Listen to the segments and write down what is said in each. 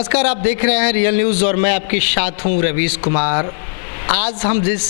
नमस्कार, आप देख रहे हैं रियल न्यूज़ और मैं आपके साथ हूं रवीश कुमार। आज हम जिस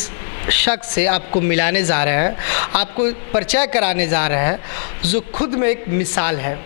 शख्स से आपको मिलाने जा रहे हैं, आपको परिचय कराने जा रहे हैं, जो खुद में एक मिसाल है।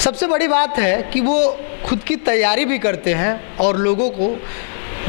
सबसे बड़ी बात है कि वो खुद की तैयारी भी करते हैं और लोगों को,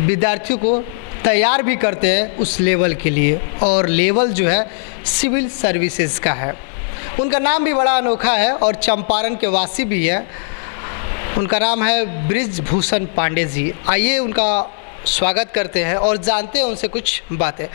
विद्यार्थियों को तैयार भी करते हैं उस लेवल के लिए, और लेवल जो है सिविल सर्विसेज का है। उनका नाम भी बड़ा अनोखा है और चंपारण के वासी भी है। उनका नाम है बृजभूषण पांडे जी। आइए उनका स्वागत करते हैं और जानते हैं उनसे कुछ बातें।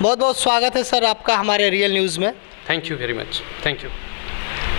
बहुत बहुत स्वागत है सर आपका हमारे रियल न्यूज़ में। Thank you very much. Thank you.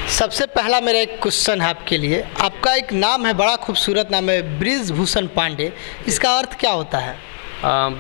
सबसे पहला मेरा एक क्वेश्चन है आपके लिए। आपका एक नाम है, बड़ा खूबसूरत नाम है, बृजभूषण पांडे। इसका अर्थ क्या होता है?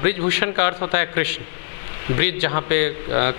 बृजभूषण का अर्थ होता है कृष्ण। ब्रिज जहाँ पे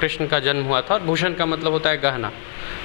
कृष्ण का जन्म हुआ था, और भूषण का मतलब होता है गहना,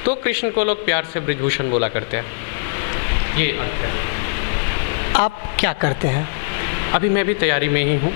तो कृष्ण को लोग प्यार से बृजभूषण बोला करते हैं। ये अर्थ है। आप क्या करते हैं? अभी मैं भी तैयारी में ही हूँ,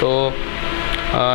तो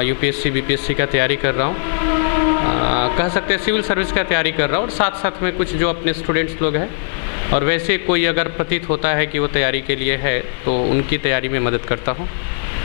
यूपीएससी बीपीएससी का तैयारी कर रहा हूँ। कह सकते हैं सिविल सर्विस का तैयारी कर रहा हूँ, और साथ साथ में कुछ जो अपने स्टूडेंट्स लोग हैं, और वैसे कोई अगर प्रतीत होता है कि वो तैयारी के लिए है तो उनकी तैयारी में मदद करता हूँ,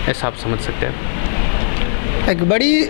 ऐसा आप समझ सकते हैं। एक बड़ी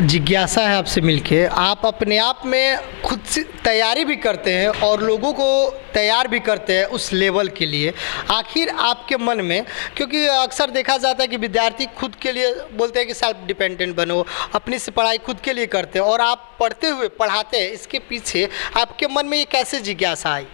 जिज्ञासा है आपसे मिलके। आप अपने आप में खुद से तैयारी भी करते हैं और लोगों को तैयार भी करते हैं उस लेवल के लिए। आखिर आपके मन में, क्योंकि अक्सर देखा जाता है कि विद्यार्थी खुद के लिए बोलते हैं कि सेल्फ डिपेंडेंट बनो, अपनी से पढ़ाई खुद के लिए करते हैं, और आप पढ़ते हुए पढ़ाते हैं, इसके पीछे आपके मन में ये कैसे जिज्ञासा आई?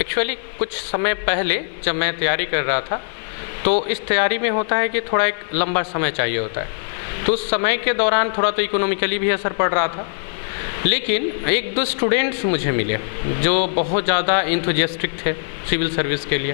एक्चुअली कुछ समय पहले जब मैं तैयारी कर रहा था, तो इस तैयारी में होता है कि थोड़ा एक लंबा समय चाहिए होता है, तो उस समय के दौरान थोड़ा तो इकोनॉमिकली भी असर पड़ रहा था। लेकिन एक दो स्टूडेंट्स मुझे मिले जो बहुत ज़्यादा इंथुजियास्टिक थे सिविल सर्विस के लिए,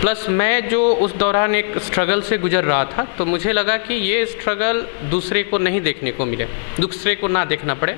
प्लस मैं जो उस दौरान एक स्ट्रगल से गुजर रहा था, तो मुझे लगा कि ये स्ट्रगल दूसरे को नहीं देखने को मिले, दूसरे को ना देखना पड़े।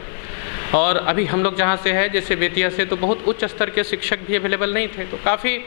और अभी हम लोग जहाँ से है, जैसे बेतिया से, तो बहुत उच्च स्तर के शिक्षक भी अवेलेबल नहीं थे, तो काफ़ी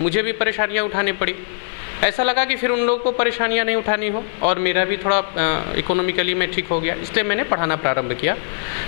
मुझे भी परेशानियाँ उठानी पड़ी। ऐसा लगा कि फिर उन लोगों को परेशानियां नहीं उठानी हो, और मेरा भी थोड़ा इकोनॉमिकली मैं ठीक हो गया, इसलिए मैंने पढ़ाना प्रारंभ किया।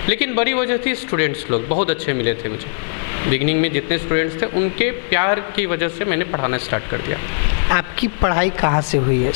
लेकिन बड़ी वजह थी स्टूडेंट्स लोग बहुत अच्छे मिले थे मुझे। बिगिनिंग में जितने स्टूडेंट्स थे, उनके प्यार की वजह से मैंने पढ़ाना स्टार्ट कर दिया। आपकी पढ़ाई कहाँ से हुई है?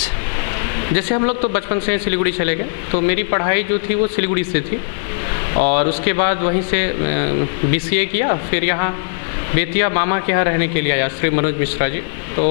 जैसे हम लोग तो बचपन से सिलीगुड़ी चले गए, तो मेरी पढ़ाई जो थी वो सिलीगुड़ी से थी, और उसके बाद वहीं से BCA किया। फिर यहाँ बेतिया मामा के यहाँ रहने के लिए आया, श्री मनोज मिश्रा जी। तो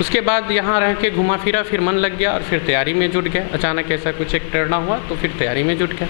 उसके बाद यहाँ रह के घुमा फिरा, फिर मन लग गया और फिर तैयारी में जुट गया। अचानक ऐसा कुछ एक प्रेरणा हुआ, तो फिर तैयारी में जुट गया।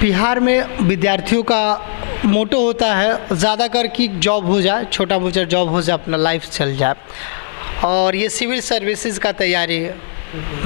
बिहार में विद्यार्थियों का मोटो होता है ज़्यादातर कि जॉब हो जाए, छोटा मोटा जॉब हो जाए, अपना लाइफ चल जाए। और ये सिविल सर्विसेज का तैयारी,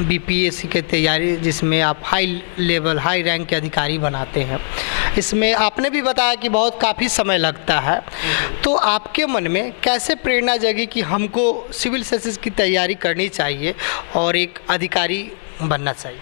BPSC की तैयारी, जिसमें आप हाई लेवल, हाई रैंक के अधिकारी बनाते हैं, इसमें आपने भी बताया कि बहुत काफ़ी समय लगता है। तो आपके मन में कैसे प्रेरणा जगी कि हमको सिविल सर्विसेज की तैयारी करनी चाहिए और एक अधिकारी बनना चाहिए?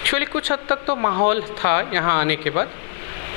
एक्चुअली कुछ हद तक तो माहौल था यहाँ आने के बाद,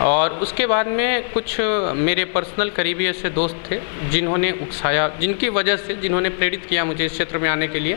और उसके बाद में कुछ मेरे पर्सनल करीबी ऐसे दोस्त थे जिन्होंने उकसाया, जिनकी वजह से, जिन्होंने प्रेरित किया मुझे इस क्षेत्र में आने के लिए।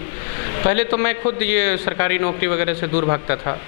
पहले तो मैं खुद ये सरकारी नौकरी वगैरह से दूर भागता था।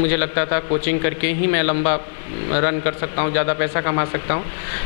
मुझे लगता था कोचिंग करके ही मैं लंबा रन कर सकता हूँ, ज़्यादा पैसा कमा सकता हूँ।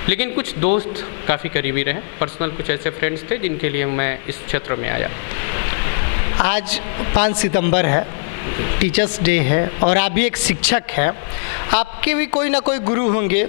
लेकिन कुछ दोस्त काफ़ी करीबी रहे, पर्सनल कुछ ऐसे फ्रेंड्स थे जिनके लिए मैं इस क्षेत्र में आया। आज 5 सितंबर है, टीचर्स डे है, और आप भी एक शिक्षक हैं। आपके भी कोई ना कोई गुरु होंगे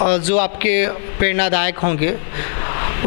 और जो आपके प्रेरणादायक होंगे,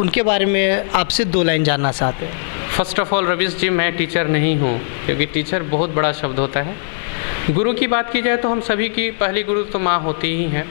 उनके बारे में आपसे 2 लाइन जानना चाहते हैं। फर्स्ट ऑफ ऑल रवीश जी, मैं टीचर नहीं हूँ, क्योंकि टीचर बहुत बड़ा शब्द होता है। गुरु की बात की जाए तो हम सभी की पहली गुरु तो माँ होती ही हैं।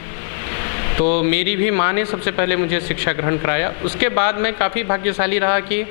तो मेरी भी माँ ने सबसे पहले मुझे शिक्षा ग्रहण कराया। उसके बाद मैं काफ़ी भाग्यशाली रहा कि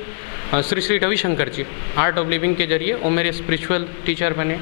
श्री रविशंकर जी आर्ट ऑफ लिविंग के जरिए वो मेरे स्पिरिचुअल टीचर बने।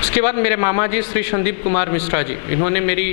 उसके बाद मेरे मामा जी श्री संदीप कुमार मिश्रा जी, इन्होंने मेरी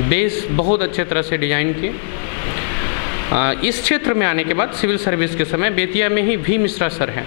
बेस बहुत अच्छे तरह से डिजाइन की। इस क्षेत्र में आने के बाद सिविल सर्विस के समय बेतिया में ही भी मिश्रा सर हैं,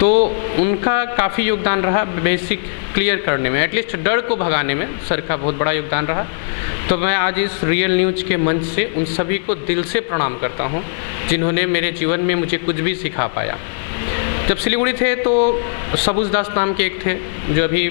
तो उनका काफ़ी योगदान रहा बेसिक क्लियर करने में, एटलीस्ट डर को भगाने में सर का बहुत बड़ा योगदान रहा। तो मैं आज इस रियल न्यूज़ के मंच से उन सभी को दिल से प्रणाम करता हूं जिन्होंने मेरे जीवन में मुझे कुछ भी सिखा पाया। जब सिलीगुड़ी थे तो सबूज दास नाम के एक थे जो अभी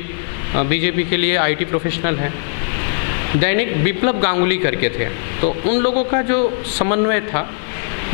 BJP के लिए IT प्रोफेशनल हैं, दैनिक विप्लव गांगुली करके थे। तो उन लोगों का जो समन्वय था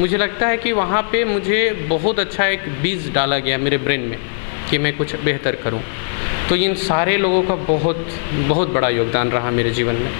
मुझे लगता है कि वहाँ पे मुझे बहुत अच्छा एक बीज डाला गया मेरे ब्रेन में कि मैं कुछ बेहतर करूँ। तो इन सारे लोगों का बहुत बहुत बड़ा योगदान रहा मेरे जीवन में।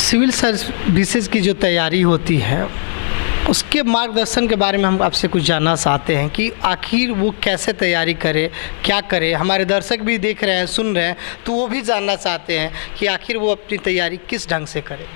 सिविल सर्विसेज की जो तैयारी होती है उसके मार्गदर्शन के बारे में हम आपसे कुछ जानना चाहते हैं कि आखिर वो कैसे तैयारी करे, क्या करे। हमारे दर्शक भी देख रहे हैं, सुन रहे हैं, तो वो भी जानना चाहते हैं कि आखिर वो अपनी तैयारी किस ढंग से करे।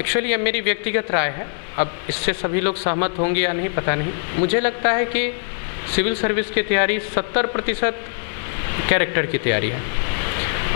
एक्चुअली ये मेरी व्यक्तिगत राय है, अब इससे सभी लोग सहमत होंगे या नहीं पता नहीं। मुझे लगता है कि सिविल सर्विस की तैयारी 70% कैरेक्टर की तैयारी है।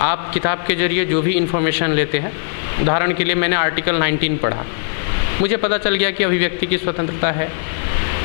आप किताब के ज़रिए जो भी इन्फॉर्मेशन लेते हैं, उदाहरण के लिए मैंने आर्टिकल 19 पढ़ा, मुझे पता चल गया कि अभिव्यक्ति की स्वतंत्रता है,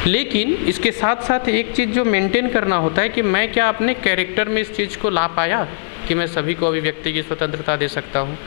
लेकिन इसके साथ साथ एक चीज़ जो मेंटेन करना होता है कि मैं क्या अपने कैरेक्टर में इस चीज़ को ला पाया कि मैं सभी को अभिव्यक्ति की स्वतंत्रता दे सकता हूँ,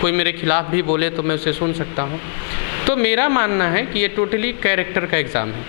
कोई मेरे खिलाफ भी बोले तो मैं उसे सुन सकता हूँ। तो मेरा मानना है कि ये टोटली कैरेक्टर का एग्ज़ाम है,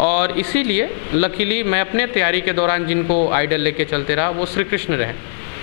और इसीलिए लकीली मैं अपने तैयारी के दौरान जिनको आइडल लेके चलते रहा वो श्री कृष्ण रहे।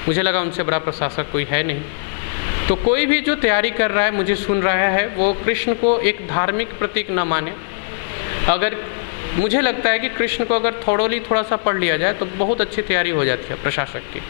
मुझे लगा उनसे बड़ा प्रशासक कोई है नहीं। तो कोई भी जो तैयारी कर रहा है, मुझे सुन रहा है, वो कृष्ण को एक धार्मिक प्रतीक न माने। अगर मुझे लगता है कि कृष्ण को अगर थोड़ा सा पढ़ लिया जाए तो बहुत अच्छी तैयारी हो जाती है प्रशासक की,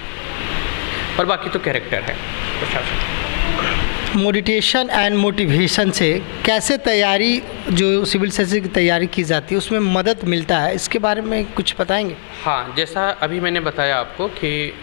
और बाकी तो कैरेक्टर है प्रशासक। मेडिटेशन एंड मोटिवेशन से कैसे तैयारी, जो सिविल सर्विस की तैयारी की जाती है, उसमें मदद मिलता है, इसके बारे में कुछ बताएंगे? हाँ, जैसा अभी मैंने बताया आपको कि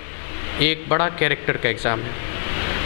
एक बड़ा कैरेक्टर का एग्ज़ाम है,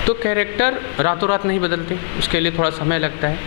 तो कैरेक्टर रातों रात नहीं बदलते, उसके लिए थोड़ा समय लगता है,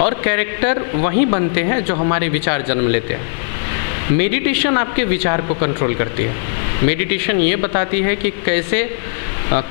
और कैरेक्टर वहीं बनते हैं जो हमारे विचार जन्म लेते हैं। मेडिटेशन आपके विचार को कंट्रोल करती है। मेडिटेशन ये बताती है कि कैसे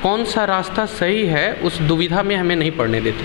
कौन सा रास्ता सही है, उस दुविधा में हमें नहीं पड़ने देती।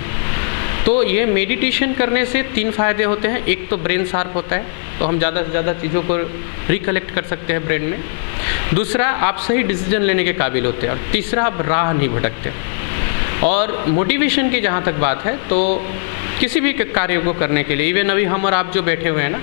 तो ये मेडिटेशन करने से 3 फ़ायदे होते हैं। एक तो ब्रेन शार्प होता है, तो हम ज़्यादा से ज़्यादा चीज़ों को रिकलेक्ट कर सकते हैं ब्रेन में। दूसरा, आप सही डिसीजन लेने के काबिल होते हैं, और तीसरा, आप राह नहीं भटकते। और मोटिवेशन की जहाँ तक बात है, तो किसी भी कार्य को करने के लिए, इवन अभी हम और आप जो बैठे हुए हैं ना,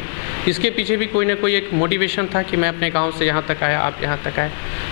इसके पीछे भी कोई ना कोई एक मोटिवेशन था कि मैं अपने गांव से यहाँ तक आया, आप यहाँ तक आए।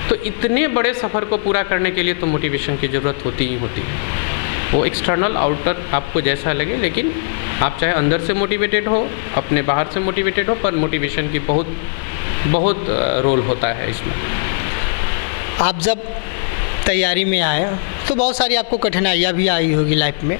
तो इतने बड़े सफ़र को पूरा करने के लिए तो मोटिवेशन की ज़रूरत होती ही होती है। वो एक्सटर्नल आउटर आपको जैसा लगे, लेकिन आप चाहे अंदर से मोटिवेटेड हो, अपने बाहर से मोटिवेटेड हो, पर मोटिवेशन की बहुत बहुत रोल होता है इसमें। आप जब तैयारी में आए तो बहुत सारी आपको कठिनाइयाँ भी आई होगी लाइफ में।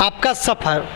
आपका सफ़र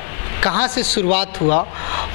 कहाँ से शुरुआत हुआ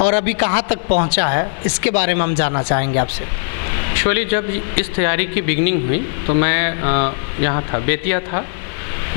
और अभी कहाँ तक पहुँचा है, इसके बारे में हम जानना चाहेंगे आपसे। एक्चुअली जब इस तैयारी की बिगनिंग हुई तो मैं यहाँ था, बेतिया था,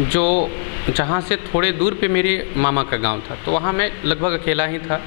जो जहाँ से थोड़े दूर पे मेरे मामा का गांव था, तो वहाँ मैं लगभग अकेला ही था।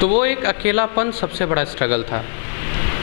तो वो एक अकेलापन सबसे बड़ा स्ट्रगल था।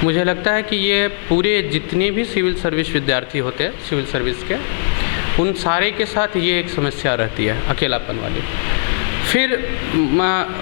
मुझे लगता है कि ये पूरे जितने भी सिविल सर्विस विद्यार्थी होते हैं सिविल सर्विस के, उन सारे के साथ ये एक समस्या रहती है, अकेलापन वाली। फिर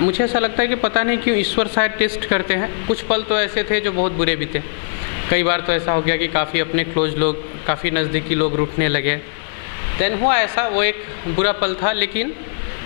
मुझे ऐसा लगता है कि पता नहीं क्यों ईश्वर शायद टेस्ट करते हैं। कुछ पल तो ऐसे थे जो बहुत बुरे भी थे। कई बार तो ऐसा हो गया कि काफ़ी अपने क्लोज लोग, काफ़ी नज़दीकी लोग रूठने लगे। देन हुआ ऐसा, वो एक बुरा पल था। लेकिन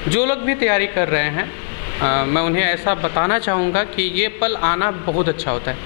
जो लोग भी तैयारी कर रहे हैं, मैं उन्हें ऐसा बताना चाहूँगा कि ये पल आना बहुत अच्छा होता है,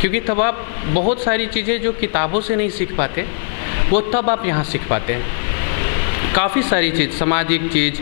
क्योंकि तब आप बहुत सारी चीज़ें जो किताबों से नहीं सीख पाते, वो तब आप यहाँ सीख पाते हैं। काफ़ी सारी चीज़, सामाजिक चीज़,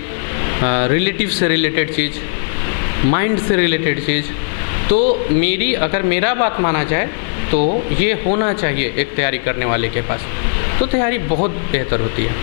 रिलेटिव से रिलेटेड चीज़, माइंड से रिलेटेड चीज़। तो अगर मेरा बात माना जाए तो ये होना चाहिए एक तैयारी करने वाले के पास, तो तैयारी बहुत बेहतर होती है।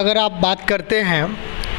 अगर आप बात करते हैं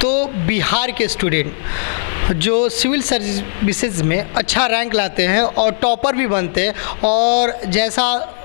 तो बिहार के स्टूडेंट जो सिविल सर्विसेज में अच्छा रैंक लाते हैं और टॉपर भी बनते हैं, और जैसा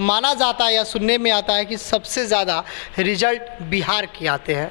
माना जाता है या सुनने में आता है कि सबसे ज़्यादा रिजल्ट बिहार के आते हैं,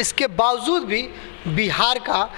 इसके बावजूद भी बिहार का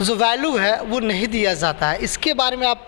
जो वैल्यू है वो नहीं दिया जाता है। इसके बारे में आप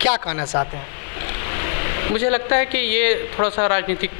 क्या कहना चाहते हैं? मुझे लगता है कि ये थोड़ा सा राजनीतिक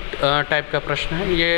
टाइप का प्रश्न है। ये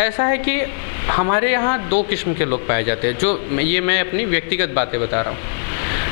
ऐसा है कि हमारे यहाँ 2 किस्म के लोग पाए जाते हैं, जो मैं अपनी व्यक्तिगत बातें बता रहा हूँ।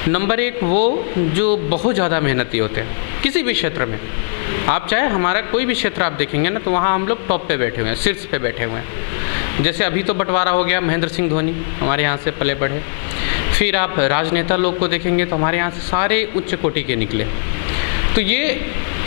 नंबर 1 वो जो बहुत ज़्यादा मेहनती होते हैं किसी भी क्षेत्र में। आप चाहे हमारा कोई भी क्षेत्र आप देखेंगे ना, तो वहाँ हम लोग टॉप पे बैठे हुए हैं, शीर्ष पे बैठे हुए हैं। जैसे अभी तो बंटवारा हो गया, महेंद्र सिंह धोनी हमारे यहाँ से पले बढ़े। फिर आप राजनेता लोग को देखेंगे तो हमारे यहाँ से सारे उच्च कोटि के निकले। तो ये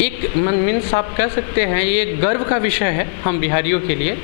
एक मीन्स आप कह सकते हैं ये गर्व का विषय है हम बिहारियों के लिए,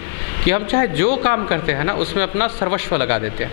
कि हम चाहे जो काम करते हैं ना उसमें अपना सर्वस्व लगा देते हैं।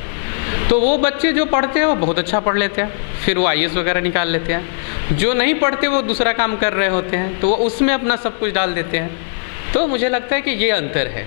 तो वो बच्चे जो पढ़ते हैं वो बहुत अच्छा पढ़ लेते हैं, फिर वो IAS वगैरह निकाल लेते हैं। जो नहीं पढ़ते वो दूसरा काम कर रहे होते हैं, तो वो उसमें अपना सब कुछ डाल देते हैं। तो मुझे लगता है कि ये अंतर है।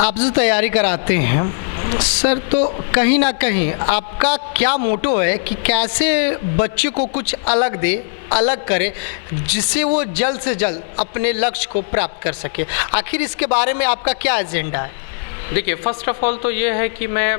आप जो तैयारी कराते हैं सर, तो कहीं ना कहीं आपका क्या मोटो है कि कैसे बच्चे को कुछ अलग दे, अलग करे, जिससे वो जल्द से जल्द अपने लक्ष्य को प्राप्त कर सके? आखिर इसके बारे में आपका क्या एजेंडा है? देखिए, फ़र्स्ट ऑफ ऑल तो ये है कि मैं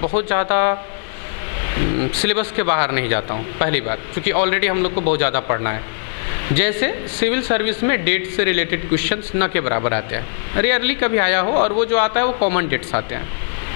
बहुत ज़्यादा सिलेबस के बाहर नहीं जाता हूँ, पहली बात, क्योंकि ऑलरेडी हम लोग को बहुत ज़्यादा पढ़ना है। जैसे सिविल सर्विस में डेट से रिलेटेड क्वेश्चंस न के बराबर आते हैं, रेयरली कभी आया हो, और वो जो आता है वो कॉमन डेट्स आते हैं,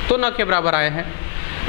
तो न के बराबर आए हैं।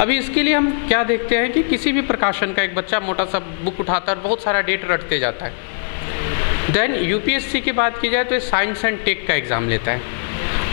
अभी इसके लिए हम क्या देखते हैं कि किसी भी प्रकाशन का एक बच्चा मोटा सा बुक उठाता है और बहुत सारा डेट रटते जाता है। देन UPSC की बात की जाए तो ये साइंस एंड टेक का एग्ज़ाम लेता है,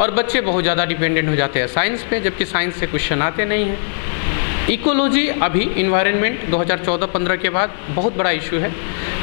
और बच्चे बहुत ज़्यादा डिपेंडेंट हो जाते हैं साइंस पे, जबकि साइंस से क्वेश्चन आते नहीं हैं। इकोलॉजी अभी इन्वायरमेंट 2014-15 के बाद बहुत बड़ा इशू है,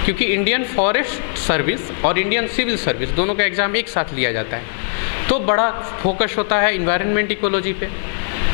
क्योंकि इंडियन फॉरेस्ट सर्विस और इंडियन सिविल सर्विस दोनों का एग्ज़ाम एक साथ लिया जाता है, तो बड़ा फोकस होता है इन्वायरमेंट इकोलॉजी पे।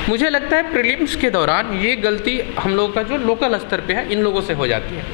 मुझे लगता है प्रीलिम्स के दौरान ये गलती हम लोगों का जो लोकल स्तर पे है इन लोगों से हो जाती है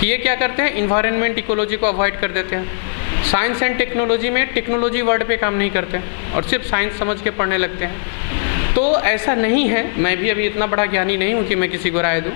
कि ये क्या करते हैं, इन्वायरमेंट इकोलॉजी को अवॉइड कर देते हैं। साइंस एंड टेक्नोलॉजी में टेक्नोलॉजी वर्ड पे काम नहीं करते और सिर्फ साइंस समझ के पढ़ने लगते हैं। तो ऐसा नहीं है, मैं भी अभी इतना बड़ा ज्ञानी नहीं हूँ कि मैं किसी को राय दूँ,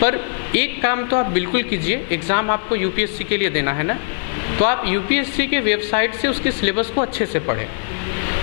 पर एक काम तो आप बिल्कुल कीजिए, एग्ज़ाम आपको UPSC के लिए देना है ना, तो आप UPSC के वेबसाइट से उसके सिलेबस को अच्छे से पढ़ें,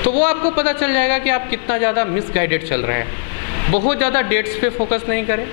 तो वो आपको पता चल जाएगा कि आप कितना ज़्यादा मिसगाइडेड चल रहे हैं। बहुत ज़्यादा डेट्स पे फोकस नहीं करें,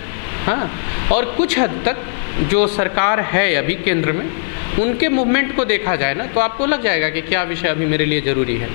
हाँ, और कुछ हद तक जो सरकार है अभी केंद्र में, उनके मूवमेंट को देखा जाए ना, तो आपको लग जाएगा कि क्या विषय अभी मेरे लिए ज़रूरी है।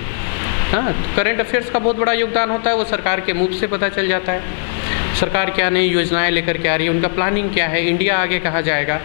हाँ, करंट अफेयर्स का बहुत बड़ा योगदान होता है, वो सरकार के मूव से पता चल जाता है। सरकार क्या नई योजनाएं लेकर के आ रही है, उनका प्लानिंग क्या है, इंडिया आगे कहाँ जाएगा।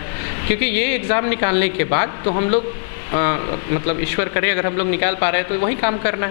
क्योंकि ये एग्ज़ाम निकालने के बाद तो हम लोग मतलब ईश्वर करे अगर हम लोग निकाल पा रहे हैं तो वही काम करना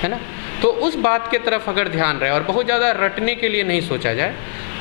है ना। तो उस बात के तरफ अगर ध्यान रहे और बहुत ज़्यादा रटने के लिए नहीं सोचा जाए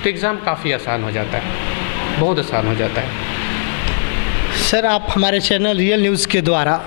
तो एग्ज़ाम काफ़ी आसान हो जाता है, बहुत आसान हो जाता है। सर, आप हमारे चैनल रियल न्यूज़ के द्वारा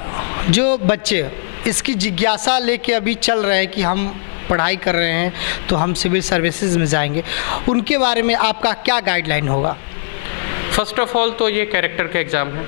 जो बच्चे इसकी जिज्ञासा लेके अभी चल रहे हैं कि हम पढ़ाई कर रहे हैं तो हम सिविल सर्विसेज में जाएंगे, उनके बारे में आपका क्या गाइडलाइन होगा? फर्स्ट ऑफ ऑल तो ये कैरेक्टर का एग्ज़ाम है,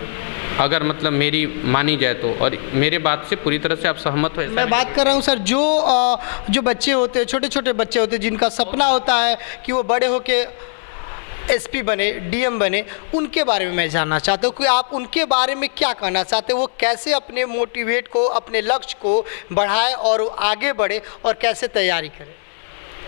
अगर मतलब मेरी मानी जाए तो, और मेरे बात से पूरी तरह से आप सहमत हो? मैं बात कर रहा हूँ सर, जो बच्चे होते हैं, छोटे छोटे बच्चे होते हैं, जिनका सपना होता है कि वो बड़े होके SP बने, DM बने, उनके बारे में मैं जानना चाहता हूँ कि आप उनके बारे में क्या कहना चाहते हैं, वो कैसे अपने मोटिवेट को, अपने लक्ष्य को बढ़ाए और आगे बढ़े और कैसे तैयारी करें?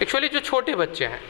एक्चुअली जो छोटे बच्चे हैं,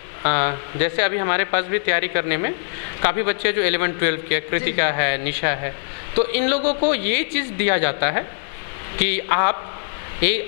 जैसे अभी हमारे पास भी तैयारी करने में काफ़ी बच्चे जो 11-12 के, कृतिका है, निशा है, तो इन लोगों को ये चीज़ दिया जाता है कि आप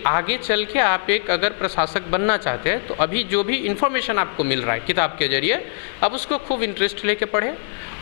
आगे चल के आप एक अगर प्रशासक बनना चाहते हैं तो अभी जो भी इन्फॉर्मेशन आपको मिल रहा है किताब के जरिए, आप उसको खूब इंटरेस्ट लेके पढ़ें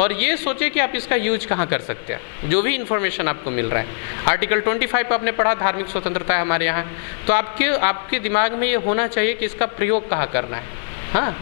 और ये सोचें कि आप इसका यूज कहाँ कर सकते हैं। जो भी इन्फॉर्मेशन आपको मिल रहा है, आर्टिकल 25 आपने पढ़ा, धार्मिक स्वतंत्रता है हमारे यहाँ, तो आपके दिमाग में ये होना चाहिए कि इसका प्रयोग कहाँ करना है। हाँ,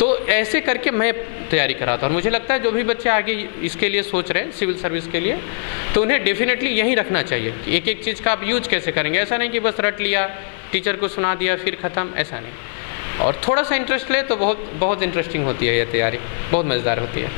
तो ऐसे करके मैं तैयारी कराता हूँ। और मुझे लगता है जो भी बच्चे आगे इसके लिए सोच रहे हैं सिविल सर्विस के लिए, तो उन्हें डेफिनेटली यही रखना चाहिए कि एक एक चीज़ का आप यूज कैसे करेंगे। ऐसा नहीं कि बस रट लिया, टीचर को सुना दिया फिर ख़त्म, ऐसा नहीं। और थोड़ा सा इंटरेस्ट ले तो बहुत बहुत इंटरेस्टिंग होती है ये तैयारी, बहुत मज़ेदार होती है।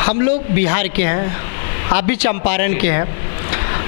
हम लोग बिहार के हैं, आप भी चंपारण के हैं।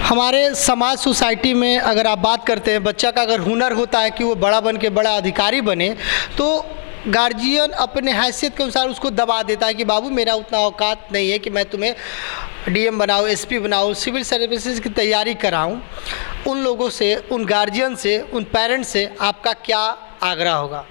हमारे समाज सोसाइटी में अगर आप बात करते हैं, बच्चा का अगर हुनर होता है कि वो बड़ा बन के बड़ा अधिकारी बने, तो गार्जियन अपने हैसियत के अनुसार उसको दबा देता है कि बाबू मेरा उतना औकात नहीं है कि मैं तुम्हें DM बनाऊँ, SP बनाऊँ, सिविल सर्विसेज की तैयारी कराऊँ। उन लोगों से, उन गार्जियन से, उन पेरेंट्स से आपका क्या आग्रह होगा?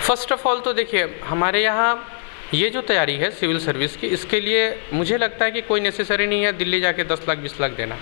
फर्स्ट ऑफ ऑल तो देखिए, हमारे यहाँ ये जो तैयारी है सिविल सर्विस की, इसके लिए मुझे लगता है कि कोई नेसेसरी नहीं है दिल्ली जाके 10 लाख 20 लाख देना।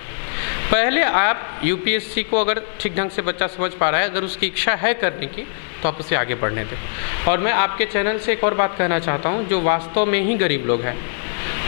पहले आप UPSC को अगर ठीक ढंग से बच्चा समझ पा रहा है, अगर उसकी इच्छा है करने की, तो आप उसे आगे बढ़ने दें। और मैं आपके चैनल से एक और बात कहना चाहता हूँ, जो वास्तव में ही गरीब लोग हैं,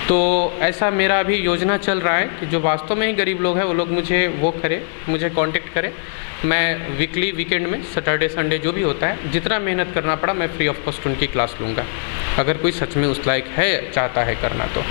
तो ऐसा मेरा अभी योजना चल रहा है कि जो वास्तव में ही गरीब लोग हैं वो लोग मुझे कांटेक्ट करें। मैं वीकली, वीकेंड में, सैटरडे संडे जो भी होता है, जितना मेहनत करना पड़ा मैं फ्री ऑफ कॉस्ट उनकी क्लास लूँगा, अगर कोई सच में उस लायक है, चाहता है करना तो।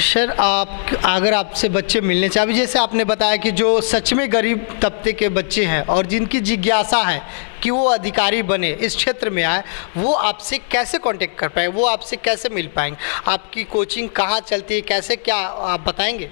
सर आप अगर आपसे बच्चे मिलने चाहिए, अभी जैसे आपने बताया कि जो सच में गरीब तबके के बच्चे हैं और जिनकी जिज्ञासा है कि वो अधिकारी बने, इस क्षेत्र में आए, वो आपसे कैसे कांटेक्ट कर पाए, वो आपसे कैसे मिल पाएंगे? आपकी कोचिंग कहाँ चलती है, कैसे, क्या आप बताएंगे?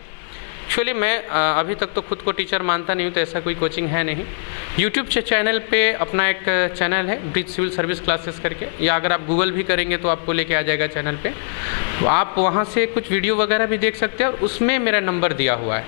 एक्चुअली मैं अभी तक तो खुद को टीचर मानता नहीं हूँ, तो ऐसा कोई कोचिंग है नहीं। यूट्यूब चैनल पे अपना एक चैनल है ब्रिज सिविल सर्विस क्लासेस करके, या अगर आप गूगल भी करेंगे तो आपको लेके आ जाएगा चैनल पे, तो आप वहाँ से कुछ वीडियो वगैरह भी देख सकते हैं, और उसमें मेरा नंबर दिया हुआ है,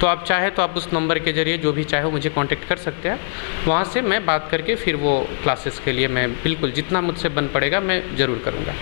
तो आप चाहे तो आप उस नंबर के ज़रिए जो भी चाहे मुझे कांटेक्ट कर सकते हैं। वहाँ से मैं बात करके फिर वो क्लासेस के लिए मैं बिल्कुल जितना मुझसे बन पड़ेगा मैं ज़रूर करूँगा।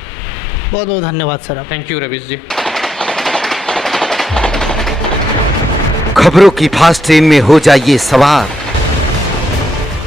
बहुत बहुत धन्यवाद सर आप। थैंक यू रवीश जी। खबरों की फास्ट ट्रेन में हो जाइए सवार।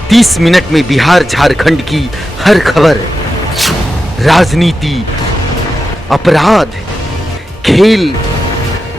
30 मिनट में बिहार झारखंड की हर खबर, राजनीति, अपराध, खेल,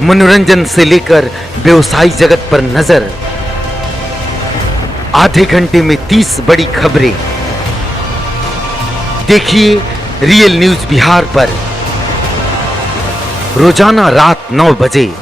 मनोरंजन से लेकर व्यवसायी जगत पर नजर। आधे घंटे में 30 बड़ी खबरें। देखिए रियल न्यूज बिहार पर रोजाना रात 9 बजे।